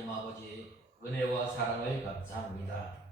하나님 아버지 은혜와 사랑을 감사합니다.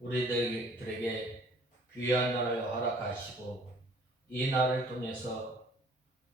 우리들에게 귀한 날을 허락하시고 이 날을 통해서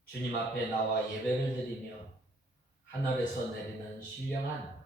주님 앞에 나와 예배를 드리며 하늘에서 내리는 신령한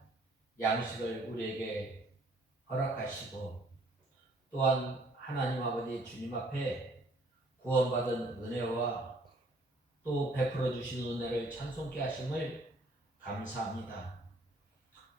양식을 우리에게 허락하시고 또한 하나님 아버지 주님 앞에 구원받은 은혜와 또 베풀어 주신 은혜를 찬송케 하심을 감사합니다.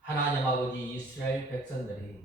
하나님 아버지 이스라엘 백성들이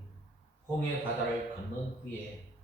홍해 바다를 건넌 후에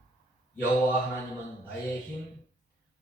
여호와 하나님은 나의 힘,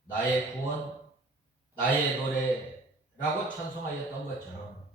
나의 구원, 나의 노래라고 찬송하였던 것처럼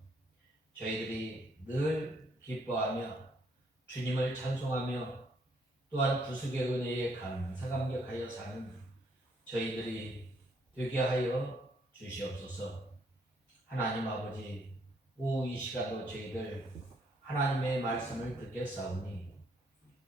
저희들이 늘 기뻐하며 주님을 찬송하며 또한 구속의 은혜에 감사감격하여 사는 저희들이 되게 하여 주시옵소서. 하나님 아버지, 오후 이 시간도 저희들 하나님의 말씀을 듣겠사오니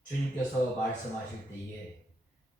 주님께서 말씀하실 때에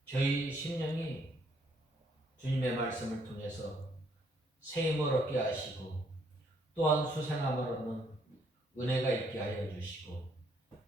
저희 심령이 주님의 말씀을 통해서 새 힘을 얻게 하시고 또한 수생함을 얻는 은혜가 있게 하여 주시고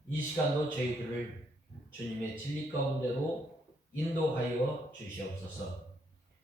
이 시간도 저희들을 주님의 진리 가운데로 인도하여 주시옵소서.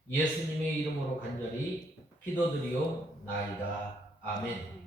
예수님의 이름으로 간절히 기도드리옵나이다. 아멘.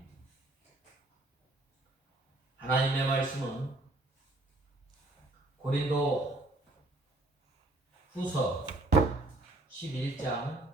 하나님의 말씀은 고린도 후서 11장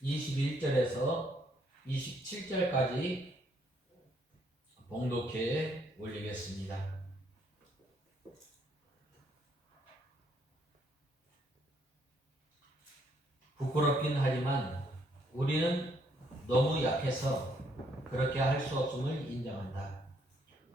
21절에서 27절까지 봉독해 올리겠습니다. 부끄럽긴 하지만 우리는 너무 약해서 그렇게 할 수 없음을 인정한다.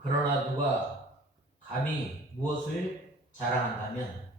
그러나 누가 감히 무엇을 자랑한다면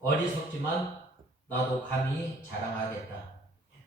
어리석지만 나도 감히 자랑하겠다.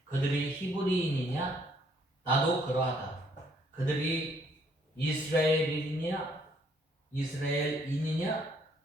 그들이 히브리인이냐? 나도 그러하다. 그들이 이스라엘인이냐?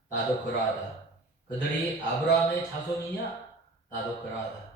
나도 그러하다. 그들이 아브라함의 자손이냐? 나도 그러하다.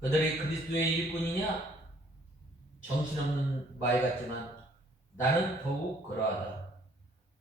그들이 그리스도의 일꾼이냐? 정신없는 말 같지만 나는 더욱 그러하다.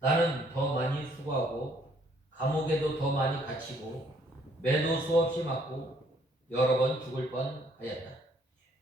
나는 더 많이 수고하고 감옥에도 더 많이 갇히고 매도 수없이 맞고 여러 번 죽을 뻔하였다.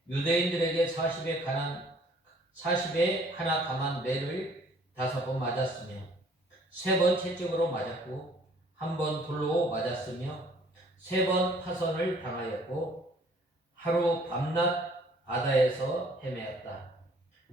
유대인들에게 40에 하나 감한 매를 5번 맞았으며 3번 채찍으로 맞았고 1번 돌로 맞았으며 3번 파선을 당하였고 하루 밤낮 바다에서 헤매었다.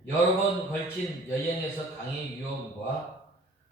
여러 번 걸친 여행에서 강의 위험과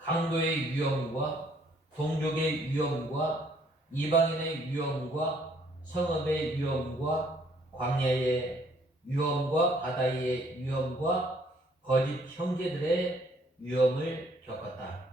강도의 위험과 동족의 위험과 이방인의 위험과 성읍의 위험과 광야의 위험과 바다의 위험과 거짓 형제들의 위험을 겪었다.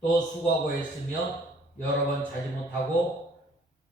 또 수고하고 애쓰며 여러 번 자지 못하고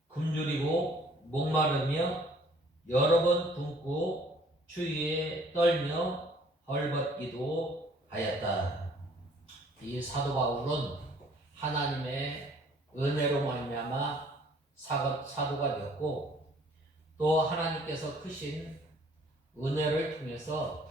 굶주리고 목마르며 여러 번 굶고 추위에 떨며 헐벗기도 하였다. 이 사도 바울은 하나님의 은혜로 말미암아 사도가 되었고 또 하나님께서 크신 은혜를 통해서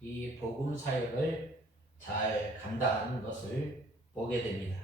이 복음 사역을 잘 감당하는 것을 보게 됩니다.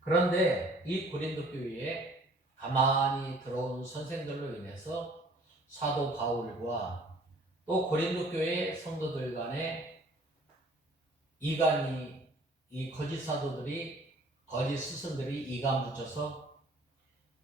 그런데 이 고린도 교회에 가만히 들어온 선생들로 인해서 사도 바울과 또 고린도 교회 성도들 간에 이 거짓 사도들이 거짓 스승들이 이간 붙여서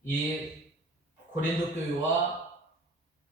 이 고린도 교회와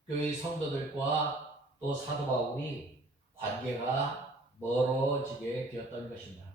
교회 성도들과 또 사도 바울이 관계가 멀어지게 되었던 것입니다.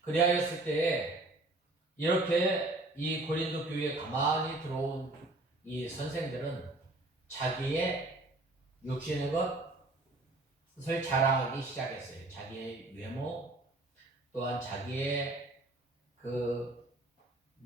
그리하였을 때에 이렇게 이 고린도 교회에 가만히 들어온 이 선생들은 자기의 육신의 것을 자랑하기 시작했어요. 자기의 외모, 또한 자기의 그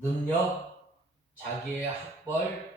능력, 자기의 학벌,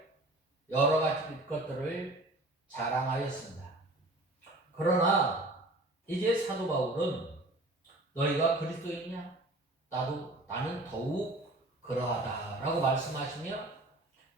여러 가지 것들을 자랑하였습니다. 그러나 이제 사도 바울은 너희가 그리스도인이냐? 나는 더욱 그러하다라고 말씀하시며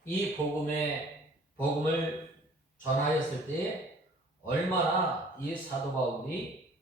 이 복음을 전하였을 때 얼마나 이 사도 바울이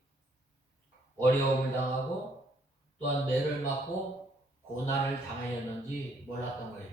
어려움을 당하고 또한 매를 맞고 고난을 당하였는지 몰랐던 거예요.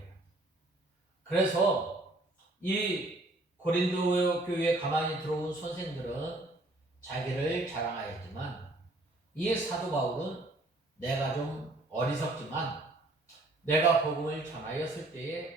그래서 이 고린도 교회에 가만히 들어온 선생들은 자기를 자랑하였지만 이 사도 바울은 내가 좀 어리석지만 내가 복음을 전하였을 때에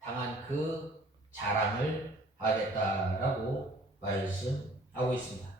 당한 그 자랑을 하겠다라고 말씀하고 있습니다.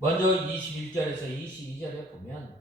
먼저 21절에서 22절에 보면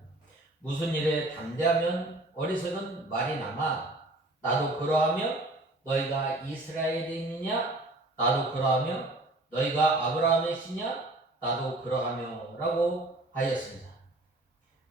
무슨 일에 담대하면 어리석은 말이 남아 나도 그러하며 너희가 이스라엘인이냐 나도 그러하며 너희가 아브라함의 씨냐 나도 그러하며 라고 하였습니다.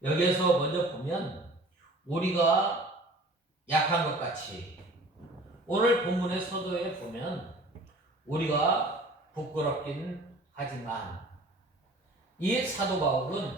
여기에서 먼저 보면 우리가 약한 것 같이 오늘 본문의 서도에 보면 우리가 부끄럽긴 하지만 이 사도 바울은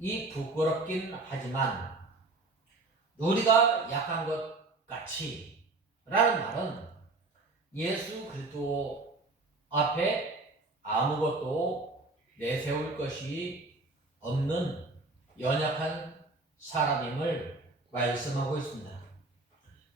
이 부끄럽긴 하지만 우리가 약한 것 같이 라는 말은 예수 그리스도 앞에 아무것도 내세울 것이 없는 연약한 사람임을 말씀하고 있습니다.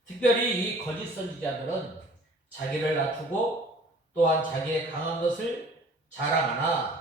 특별히 이 거짓 선지자들은 자기를 낮추고 또한 자기의 강한 것을 자랑하나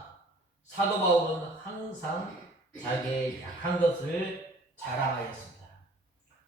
사도 바울은 항상 자기의 약한 것을 자랑하였습니다.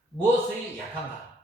무엇이 약한가?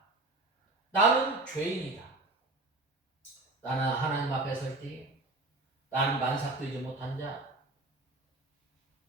나는 죄인이다. 나는 하나님 앞에 설 때 나는 만삭되지 못한 자.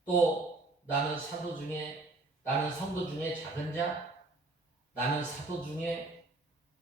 또 나는 성도 중에 작은 자. 나는 사도 중에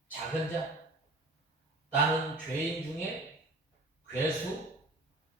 작은 자. 나는 죄인 중에 괴수.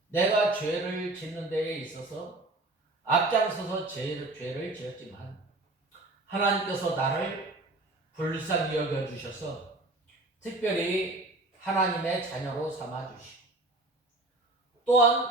내가 죄를 짓는 데에 있어서 앞장서서 죄를 지었지만 하나님께서 나를 불쌍히 여겨주셔서 특별히 하나님의 자녀로 삼아주시고 또한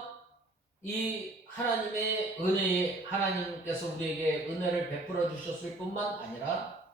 이 하나님의 은혜에 하나님께서 우리에게 은혜를 베풀어 주셨을 뿐만 아니라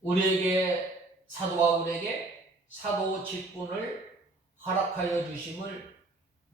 우리에게 사도 바울에게 사도 직분을 허락하여 주심을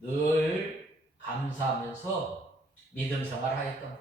늘 감사하면서 믿음 생활하였던 것.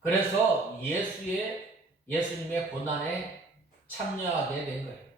그래서 예수님의 고난에 참여하게 된 거예요.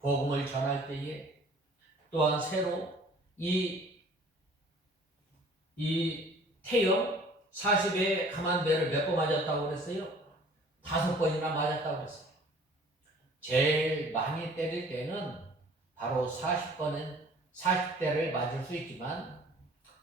복음을 전할 때에 또한 새로 이 태영 40에 강한 배를 몇 번 맞았다고 그랬어요? 5번이나 맞았다고 그랬어요. 제일 많이 때릴 때는 바로 40대를 맞을 수 있지만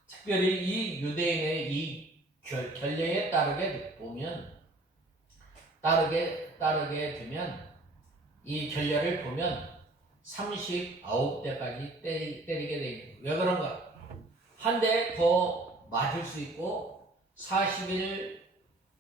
특별히 이 유대인의 이 결례에 따르게 되면 이 결례를 보면 39대까지 때리게 됩니다. 왜 그런가? 한 대 더 맞을 수 있고 40일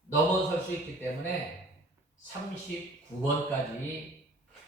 넘어설 수 있기 때문에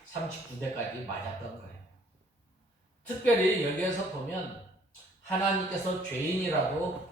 39대까지 맞았던 거예요. 특별히 여기에서 보면 하나님께서 죄인이라도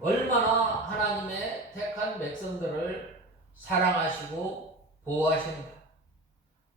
얼마나 하나님의 택한 백성들을 사랑하시고 보호하시는가.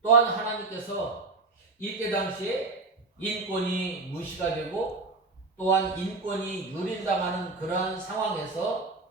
또한 하나님께서 이때 당시에 인권이 무시가 되고 또한 인권이 유린당하는 그러한 상황에서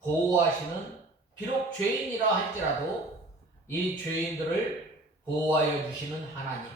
보호하시는 비록 죄인이라 할지라도 이 죄인들을 보호하여 주시는 하나님,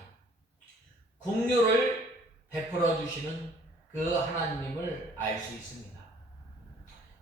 긍휼을 베풀어 주시는 그 하나님임을 알 수 있습니다.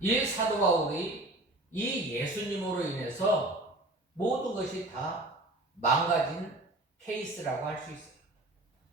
이 사도 바울이 이 예수님으로 인해서 모든 것이 다 망가진 케이스라고 할 수 있어요.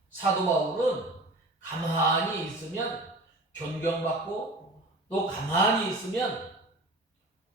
사도 바울은 가만히 있으면 존경받고 또 가만히 있으면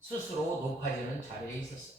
스스로 높아지는 자리에 있었어요.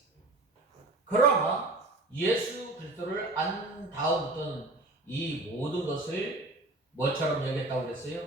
그러나 예수 그리스도를 안 다음부터는 이 모든 것을 뭐처럼 여겼다고 그랬어요?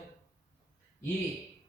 이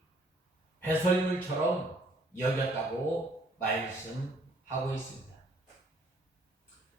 배설물처럼 여겼다고 말씀하고 있습니다.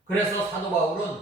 그래서 사도 바울은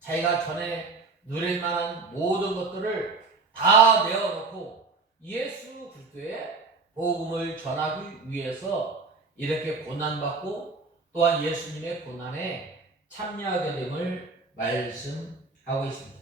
자기가 전에 누릴 만한 모든 것들을 다 내어놓고 예수 그리스도의 복음을 전하기 위해서 이렇게 고난받고 또한 예수님의 고난에 참여하게 됨을 말씀하고 있습니다.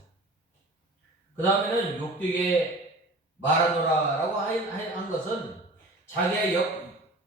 그 다음에는 욕되게 말하노라라고 한 것은 자기의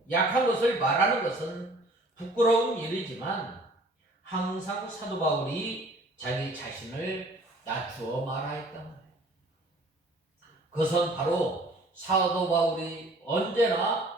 약한 것을 말하는 것은 부끄러운 일이지만 항상 사도 바울이 자기 자신을 낮추어 말하였단 말이에요. 그것은 바로 사도 바울이 언제나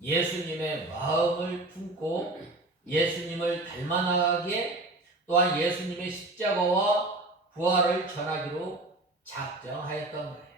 예수님의 마음을 품고 예수님을 닮아나가기에 또한 예수님의 십자가와 부활을 전하기로 작정하였던 거예요.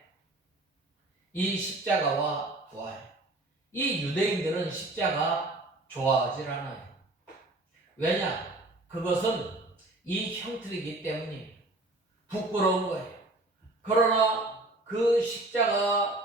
이 십자가와 부활, 이 유대인들은 십자가 좋아하지 않아요. 왜냐? 그것은 이 형틀이기 때문이에요. 부끄러운 거예요. 그러나 그 십자가에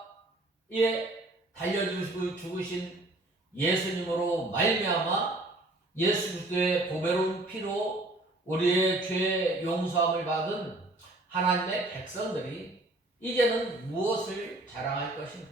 달려주시고 죽으신 예수님으로 말미암아 예수 그리스도의 보배로운 피로 우리의 죄 용서함을 받은 하나님의 백성들이 이제는 무엇을 자랑할 것인가?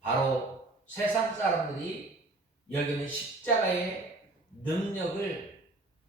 바로 세상 사람들이 여기는 십자가의 능력을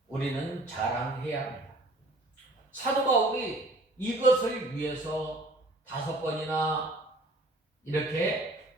우리는 자랑해야 합니다. 사도 바울이 이것을 위해서 5번이나 이렇게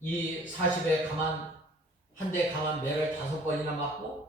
이 40에 강한 한 대 강한 매를 5번이나 맞고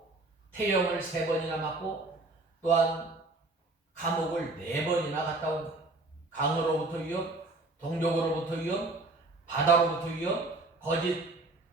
태형을 3번이나 맞고 또한 감옥을 4번이나 갔다 온 거예요. 강으로부터 위협, 동족으로부터 위협, 바다로부터 위협, 거짓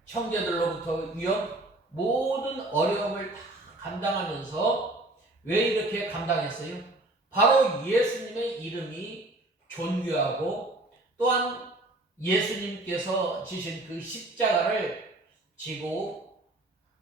형제들로부터 위협, 모든 어려움을 다 감당하면서 왜 이렇게 감당했어요? 바로 예수님의 이름이 존귀하고 또한 예수님께서 지신 그 십자가를 지고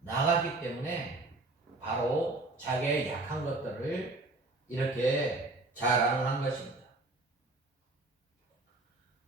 나가기 때문에 바로 자기의 약한 것들을 이렇게 자랑한 것입니다.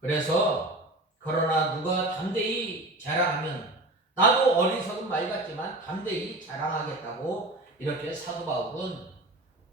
그래서 그러나 누가 담대히 자랑하면 나도 어리석은 말 같지만 담대히 자랑하겠다고 이렇게 사도 바울은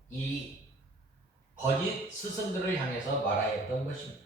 이 거짓 스승들을 향해서 말하였던 것입니다.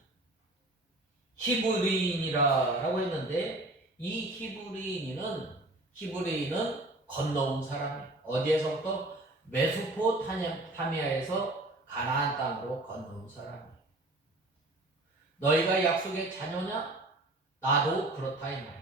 히브리인이라고 했는데 이 히브리인은 건너온 사람이에요. 어디에서부터? 메소포타미아에서 가나안 땅으로 건너온 사람이에요. 너희가 약속의 자녀냐? 나도 그렇다 이 말이에요.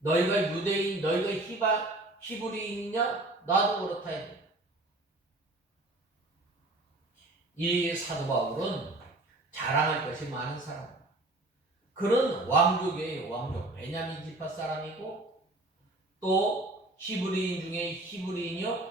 너희가 유대인, 너희가 히브리인이냐? 나도 그렇다 이 말이에요. 이 사도 바울은 자랑할 것이 많은 사람이에요. 그는 왕족이에요. 왕족. 베냐민 지파 사람이고 또 히브리인 중에 히브리인이요.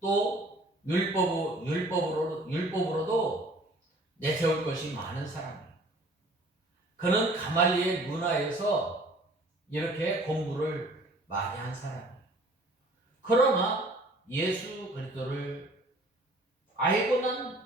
또 율법으로도 내세울 것이 많은 사람이에요. 그는 가말리엘 문화에서 이렇게 공부를 많이 한 사람이에요. 그러나 예수 그리스도를 알고 난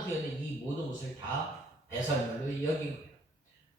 후에는 이 모든 것을 다 배설물로 여긴 거예요.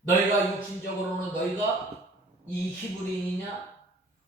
너희가 육신적으로는 너희가 이 히브리인이냐?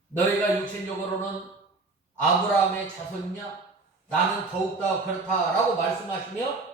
너희가 육신적으로는 아브라함의 자손이냐? 나는 더욱더 그렇다라고 말씀하시며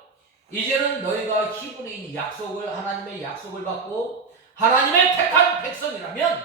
이제는 너희가 히브리인 하나님의 약속을 받고 하나님의 택한 백성이라면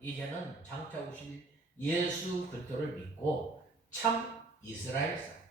이제는 장차 오실 예수 그리스도를 믿고 참 이스라엘 사람,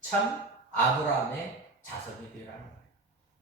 참 아브라함의 자손이 되라는 거예요.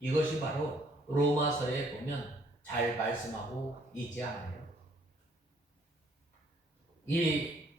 이것이 바로 로마서에 보면 잘 말씀하고 있지 않아요?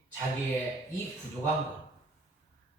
자기의 이 부족한 것,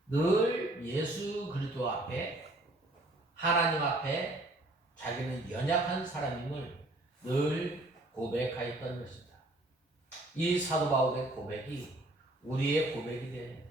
늘 예수 그리스도 앞에 하나님 앞에 자기는 연약한 사람임을 늘 고백하였던 것입니다. 이 사도 바울의 고백이 우리의 고백이 되어야 됩니다.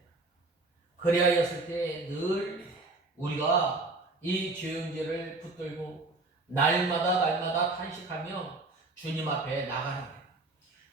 그리하였을 때 늘 우리가 이 죄응죄를 붙들고 날마다 탄식하며 주님 앞에 나가는 거예요.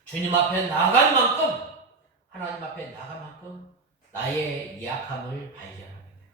주님 앞에 나갈 만큼 하나님 앞에 나갈 만큼 나의 약함을 발견하게 돼요.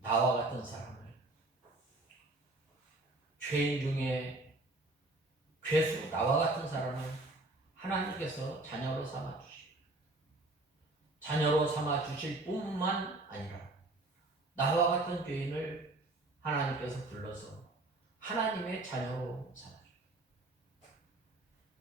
나와 같은 사람을 죄인 중에 괴수 나와 같은 사람을 하나님께서 자녀로 삼아 주실 뿐만 아니라 나와 같은 죄인을 하나님께서 불러서 하나님의 자녀로 삼아줍니다.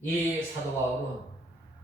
이 사도 바울은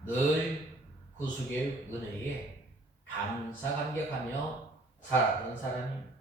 늘 구속의 은혜에 감사감격하며 살았던 사람입니다.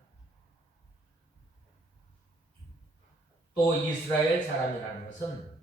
또 이스라엘 사람이라는 것은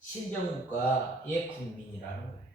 신정국가의 국민이라는 거예요.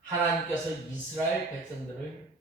하나님께서 이스라엘 백성들을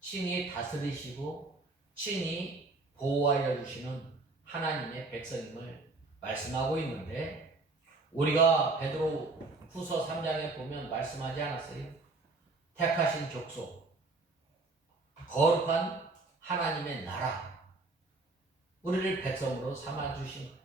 친히 다스리시고 친히 보호하여 주시는 하나님의 백성임을 말씀하고 있는데, 우리가 베드로 후서 3장에 보면 말씀하지 않았어요? 택하신 족속, 거룩한 하나님의 나라, 우리를 백성으로 삼아주신 거예요.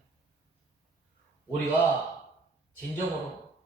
우리가 진정으로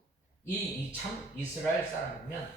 참 이스라엘 사람이면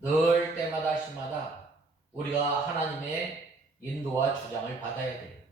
늘 때마다 시마다 우리가 하나님의 인도와 주장을 받아야 돼요.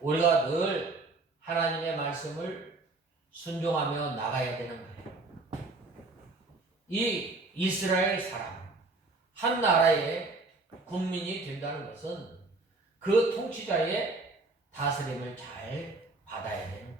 우리가 늘 하나님의 말씀을 순종하며 나가야 되는 거예요. 이 이스라엘 사람, 한 나라의 국민이 된다는 것은 그 통치자의 다스림을 잘 받아야 되는 거예요.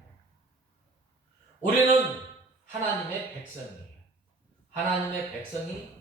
우리는 하나님의 백성이에요. 하나님의 백성이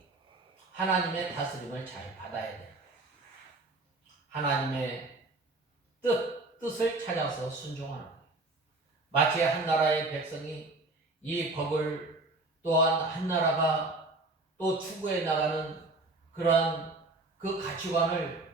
하나님의 다스림을 잘 받아야 돼요. 하나님의 뜻을 찾아서 순종하는 거예요. 마치 한 나라의 백성이 이 법을 또한 한 나라가 또 추구해 나가는 그러한 그 가치관을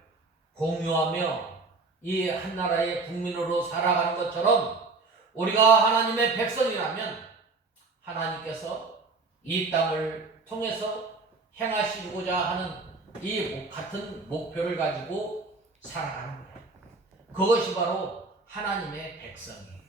공유하며 이 한 나라의 국민으로 살아가는 것처럼, 우리가 하나님의 백성이라면 하나님께서 이 땅을 통해서 행하시고자 하는 이 같은 목표를 가지고 살아가는 거예요. 그것이 바로 하나님의 백성이에요.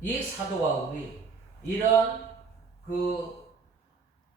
이 사도 바울이 이런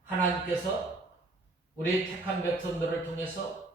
하나님께서 우리 택한 백성들을 통해서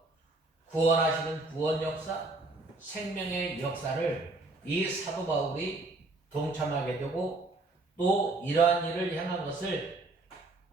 구원하시는 구원 역사, 생명의 역사를 이 사도 바울이 동참하게 되고 또 이러한 일을 향한 것을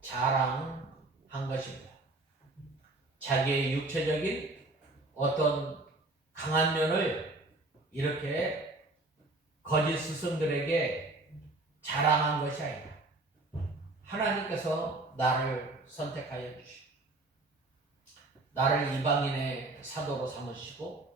자랑한 것입니다. 자기의 육체적인 어떤 강한 면을 이렇게 거짓 스승들에게 자랑한 것이 아니라 하나님께서 나를 선택하여 주시고 나를 이방인의 사도로 삼으시고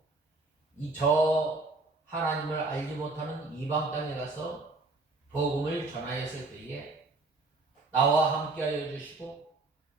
저 하나님을 알지 못하는 이방 땅에 가서 복음을 전하였을 때에 나와 함께하여 주시고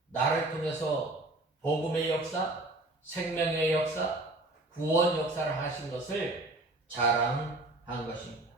나를 통해서 복음의 역사, 생명의 역사, 구원 역사를 하신 것을 자랑한 것입니다.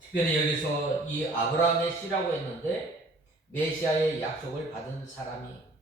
특별히 여기서 이 아브라함의 씨라고 했는데 메시아의 약속을 받은 사람이,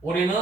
우리는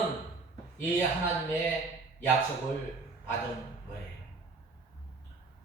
이 하나님의 약속을 받은 거예요.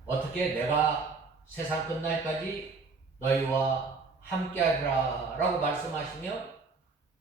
어떻게 내가 세상 끝날까지 너희와 함께하리라 라고 말씀하시며,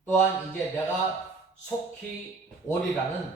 또한 이제 내가 속히 오리라는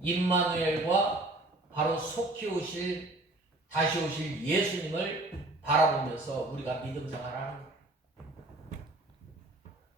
임마누엘과 바로 속히 다시 오실 예수님을 바라보면서 우리가 믿음 생활하는 거예요.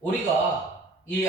우리가 이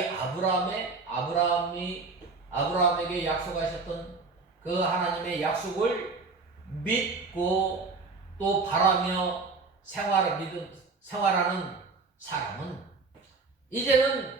아브라함에게 약속하셨던 그 하나님의 약속을 믿고 또 바라며 생활하는 사람은 이제는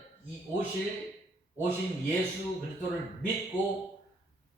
오신 예수 그리스도를 믿고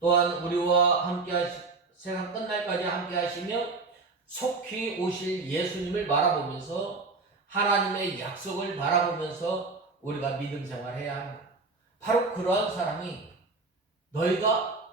또한 우리와 함께 세상 끝날까지 함께 하시며 속히 오실 예수님을 바라보면서 하나님의 약속을 바라보면서 우리가 믿음 생활해야 합니다. 바로 그러한 사람이, 너희가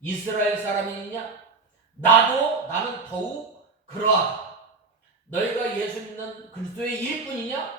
이스라엘 사람이냐? 나는 더욱 그러하다. 너희가 예수 믿는 그리스도의 일꾼이냐?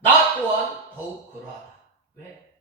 나 또한 더욱 그러하다. 왜?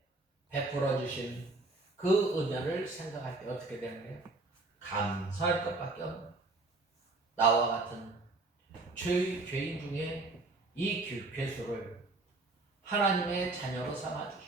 베풀어 주신 그 은혜를 생각할 때 어떻게 되는 거예요? 감사할 것밖에 없는, 나와 같은 죄인 중에 이 괴수를 하나님의 자녀로 삼아주시고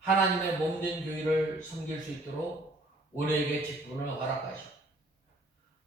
하나님의 몸된 교회를 섬길 수 있도록 우리에게 직분을 허락하시고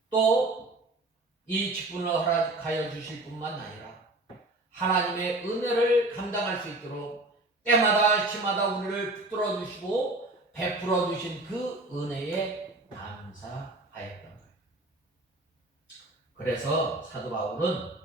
또 이 직분을 허락하여 주실 뿐만 아니라 하나님의 은혜를 감당할 수 있도록 때마다 시마다 우리를 붙들어 주시고 베풀어 주신 그 은혜에 감사하였던 거예요. 그래서 사도 바울은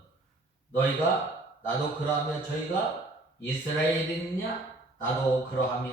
나도 그러하며 저희가 이스라엘이냐? 나도 그러하며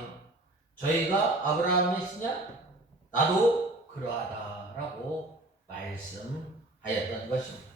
저희가 아브라함의 씨냐? 나도 그러하다라고 말씀하였던 것입니다.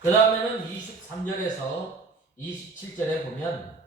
그 다음에는 23절에서 27절에 보면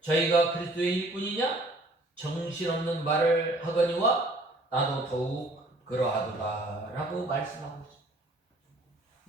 저희가 그리스도의 일꾼이냐 정신없는 말을 하거니와 나도 더욱 그러하도다 라고 말씀하고 있습니다.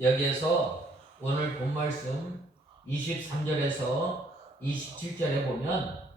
여기에서 오늘 본 말씀 23절에서 27절에 보면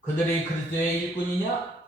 그들이 그리스도의 일꾼이냐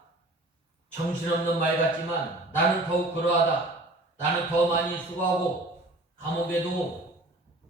정신없는 말 같지만 나는 더욱 그러하다. 나는 더 많이 수고하고 감옥에도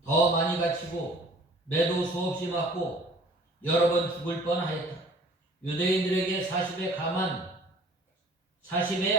더 많이 갇히고 매도 수없이 맞고 여러 번 죽을 뻔하였다. 유대인들에게 40에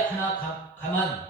하나 감한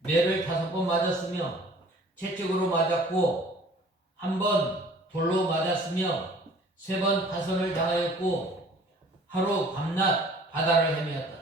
매를 5번 맞았으며 채찍으로 맞았고 1번 돌로 맞았으며 3번 파선을 당하였고 하루 밤낮 바다를 헤매었다.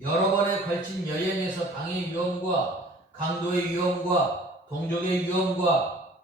여러 번에 걸친 여행에서 강의 위험과 강도의 위험과 동족의 위험과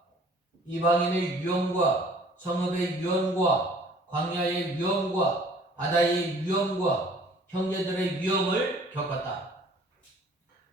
이방인의 위험과 성읍의 위험과 광야의 위험과 바다의 위험과 형제들의 위험을 겪었다.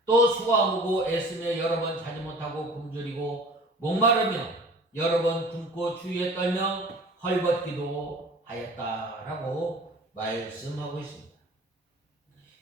또 수고하고 애쓰며 여러 번 자지 못하고 굶주리고 목마르며 여러 번 굶고 추위에 떨며 헐벗기도 하였다라고 말씀하고 있습니다.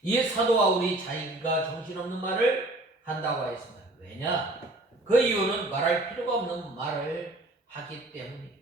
이 사도 바울이 자기가 정신없는 말을 한다고 하였습니다. 왜냐? 그 이유는 말할 필요가 없는 말을 하기 때문입니다.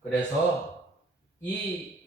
그래서 이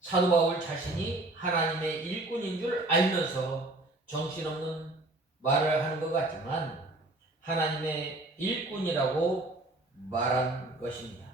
사도 바울 자신이 하나님의 일꾼인 줄 알면서 정신없는 말을 하는 것 같지만 하나님의 일꾼이라고 말한다는 것입니다.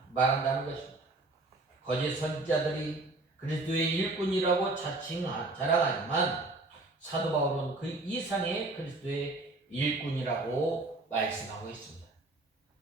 거짓 선지자들이 그리스도의 일꾼이라고 자랑하지만 사도 바울은 그 이상의 그리스도의 일꾼이라고 말씀하고 있습니다.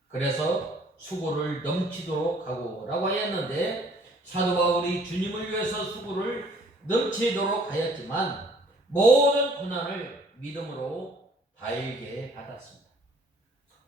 그래서 수고를 넘치도록 하고라고 하였는데 사도 바울이 주님을 위해서 수고를 넘치도록 하였지만 모든 고난을 믿음으로 달게 받았습니다.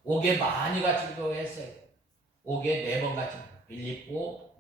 옥에 많이 갇히기도 했어요. 옥에 4번 갇힙니다. 빌립보,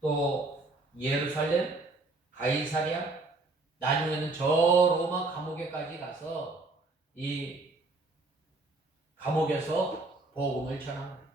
또 예루살렘, 가이사랴, 나중에는 저 로마 감옥에까지 가서 이 감옥에서 복음을 전합니다.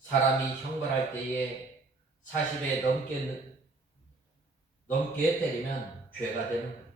사람이 형벌할 때에 40에 넘게 때리면 죄가 되는 거예요.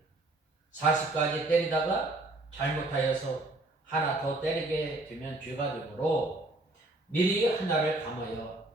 40까지 때리다가 잘못하여서 하나 더 때리게 되면 죄가 되므로 미리 하나를 감하여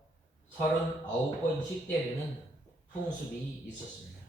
39번씩 때리는 풍습이 있었습니다.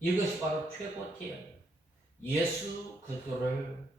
이것이 바로 최고태예요. 예수 그리스도를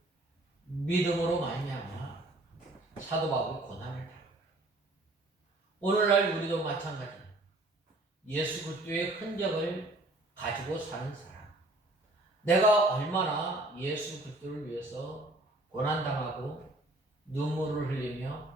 믿음으로 말미암아 사도 바울이 고난을 당합니다. 오늘날 우리도 마찬가지입니다. 예수 그리스도의 흔적을 가지고 사는 사람, 내가 얼마나 예수 그리스도를 위해서 고난당하고 눈물을 흘리며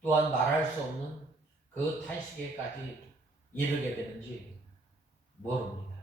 또한 말할 수 없는 그 탄식에까지 이르게 되는지 모릅니다.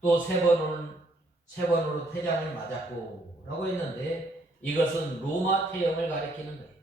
또 3번으로 태장을 맞았고 라고 했는데 이것은 로마 태형을 가리키는 거예요.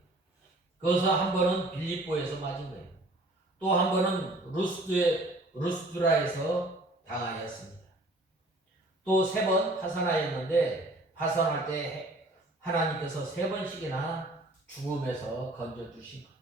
그것은 한 번은 빌립보에서 맞은 거예요. 또 한 번은 루스드라에서 당하였습니다. 또 3번 파산하였는데 파산할 때 하나님께서 3번씩이나 죽음에서 건져주신 것.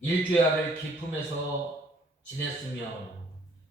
일주야를 기품에서 지냈으며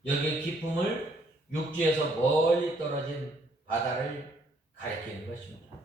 여기에 기품을 육지에서 멀리 떨어진 바다를 가리키는 것입니다.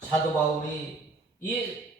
사도 바울이 이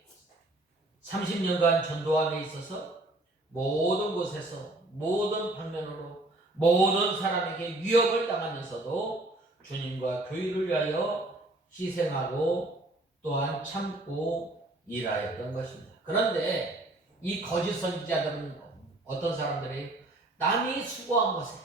30년간 전도함에 있어서 모든 곳에서 모든 방면으로 모든 사람에게 위협을 당하면서도 주님과 교회를 위하여 희생하고 또한 참고 일하였던 것입니다. 그런데 이 거짓 선지자들은 어떤 사람들이 남이 수고한 곳에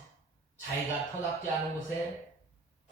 자기가 터닥지 않은 곳에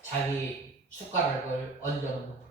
자기 숟가락을 얹어놓는 것.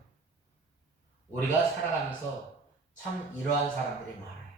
우리가 살아가면서 참 이러한 사람들이 많아요.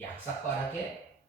약삭바닥에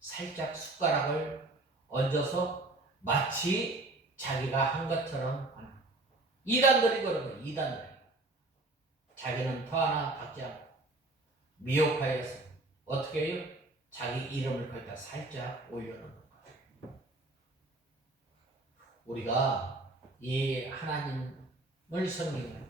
살짝 숟가락을 얹어서 마치 자기가 한 것처럼 하는 이단들이 그런 거예요. 이단들. 자기는 터 하나 박지 않고 미혹하여서 어떻게 해요? 자기 이름을 거기다 살짝 올려놓는 거예요. 우리가 이 하나님을 섬기는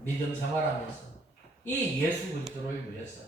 믿음 생활하면서 이 예수 그리스도를 위해서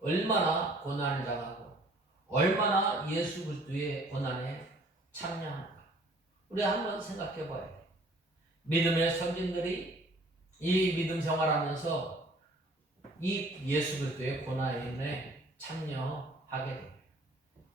얼마나 고난을 당하고 얼마나 예수 그리스도의 고난에 참여하는가. 우리 한번 생각해 봐야 돼요. 믿음의 선진들이 이 믿음 생활하면서 이 예수 그리스도의 고난에 참여하게 돼요.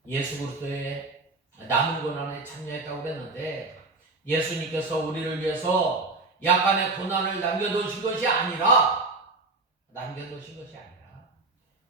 예수 그리스도의 남은 고난에 참여했다고 그랬는데 예수님께서 우리를 위해서 약간의 고난을 남겨두신 것이 아니라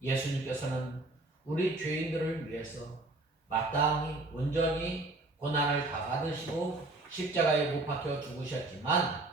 예수님께서는 우리 죄인들을 위해서 마땅히 온전히 고난을 다 받으시고 십자가에 못 박혀 죽으셨지만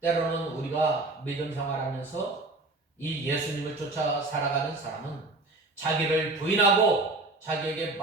때로는 우리가 믿음 생활하면서 이 예수님을 쫓아 살아가는 사람은 자기를 부인하고 자기에게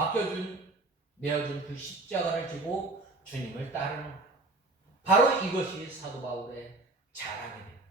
내어준 그 십자가를 지고 주님을 따르는 바로 이것이 사도 바울의 자랑이 됩니다.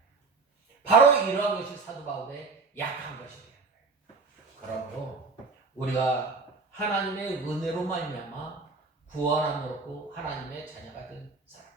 바로 이러한 것이 사도 바울의 약한 것이 돼요. 그러므로 우리가 하나님의 은혜로 말미암아 구원함으로 하나님의 자녀가 된 사람,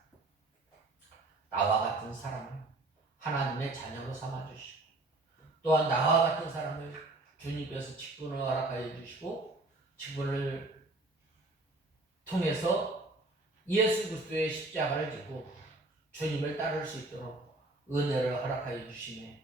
나와 같은 사람을 하나님의 자녀로 삼아주시고 또한 나와 같은 사람을 주님께서 직분을 허락하여 주시고 직분을 통해서 예수 그리스도의 십자가를 지고 주님을 따를 수 있도록 은혜를 허락하여 주심에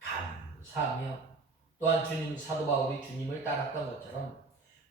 감사하며 또한 사도 바울이 주님을 따랐던 것처럼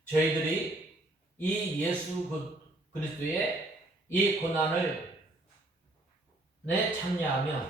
저희들이 이 예수 그리스도의 이 고난을 참여하며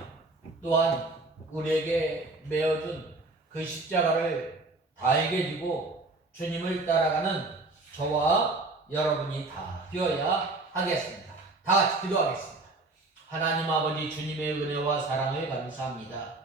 또한 우리에게 메어준 그 십자가를 달게 지고 주님을 따라가는 저와 여러분이 다 되어야 하겠습니다. 다 같이 기도하겠습니다. 하나님 아버지, 주님의 은혜와 사랑을 감사합니다.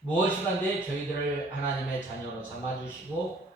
무엇이간데 저희들을 하나님의 자녀로 삼아주시고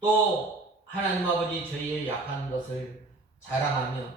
또 하나님 아버지 저희의 약한 것을 자랑하며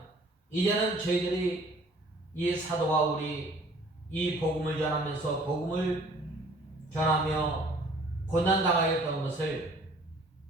이제는 저희들이 이 사도 바울이 이 복음을 전하면서 복음을 전하며 고난당하였던 것을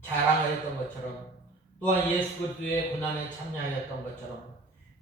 자랑하였던 것처럼 또한 예수 그리스도의 고난에 참여하였던 것처럼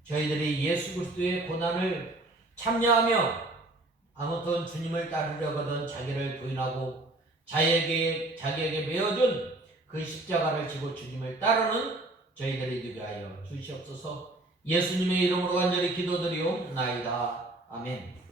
저희들이 예수 그리스도의 고난을 참여하며 아무튼 주님을 따르려거든 자기를 부인하고 자기에게 메어준 그 십자가를 지고 주님을 따르는 저희들이 되게 하여 주시옵소서. 예수님의 이름으로 간절히 기도드리옵나이다. 아멘.